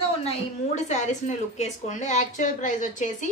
కింద ఉన్న ఈ 3 శారీస్ని లుక్ వేసుకోండి. యాక్చువల్ ప్రైస్ వచ్చేసి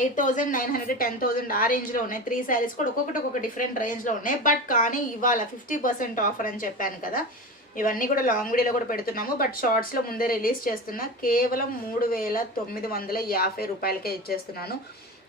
8,900 10,000 ఆ రేంజ్లో ఉన్నాయి. 3 శారీస్ కూడా ఒక్కొక్కటి ఒక్కొక్క డిఫరెంట్ రేంజ్లో ఉన్నాయి. బట్ కానీ ఇవాళ 50% ఆఫర్ అని చెప్పాను కదా, ఇవన్నీ కూడా లాంగ్ వీడియోలో కూడా పెడుతున్నాము. బట్ షార్ట్స్లో ముందే రిలీజ్ చేస్తున్నా. కేవలం 3,950 రూపాయలకే ఇచ్చేస్తున్నాను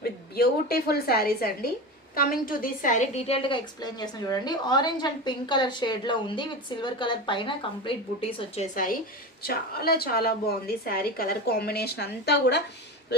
విత్ బ్యూటిఫుల్ శారీస్ అండి. కమింగ్ టు దిస్ శారీ డీటెయిల్డ్గా ఎక్స్ప్లెయిన్ చేస్తాను చూడండి. ఆరెంజ్ అండ్ పింక్ కలర్ షేడ్లో ఉంది విత్ సిల్వర్ కలర్ పైన కంప్లీట్ బుటీస్ వచ్చేసాయి. చాలా చాలా బాగుంది శారీ కలర్ కాంబినేషన్ అంతా కూడా.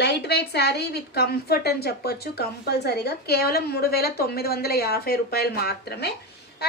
Light weight sari with comfort అని చెప్పొచ్చు కంపల్సరీగా. కేవలం 3,950 రూపాయలు మాత్రమే.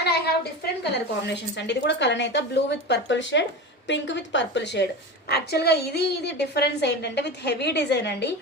And I have different colour combinations అండి. ఇది కూడా కలనేత blue with purple shade, pink with purple shade. యాక్చువల్గా ఇది డిఫరెన్స్ ఏంటంటే విత్ హెవీ డిజైన్ అండి.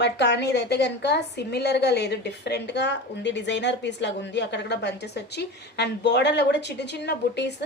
బట్ కానీ ఇదైతే కనుక సిమిలర్గా లేదు, డిఫరెంట్గా ఉంది. డిజైనర్ పీస్ లాగా ఉంది. అక్కడక్కడ బంచెస్ వచ్చి అండ్ బార్డర్లో కూడా చిన్న చిన్న బుటీస్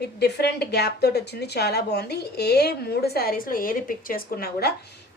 విత్ డిఫరెంట్ గ్యాప్ తోటి వచ్చింది. చాలా బాగుంది. ఏ 3 శారీస్లో ఏది పిక్ చేసుకున్నా కూడా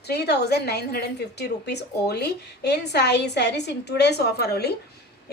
3,950 rupees only in Sai saris in today's offer only.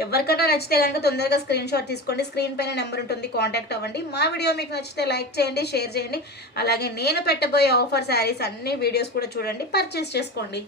ఎవరికైనా నచ్చితే కనుక తొందరగా స్క్రీన్ షాట్ తీసుకోండి. స్క్రీన్ పైన నెంబర్ ఉంటుంది, కాంటాక్ట్ అవ్వండి. మా వీడియో మీకు నచ్చితే లైక్ చేయండి, షేర్ చేయండి. అలాగే నేను పెట్టబోయే ఆఫర్ శారీస్ అన్ని వీడియోస్ కూడా చూడండి, పర్చేస్ చేసుకోండి.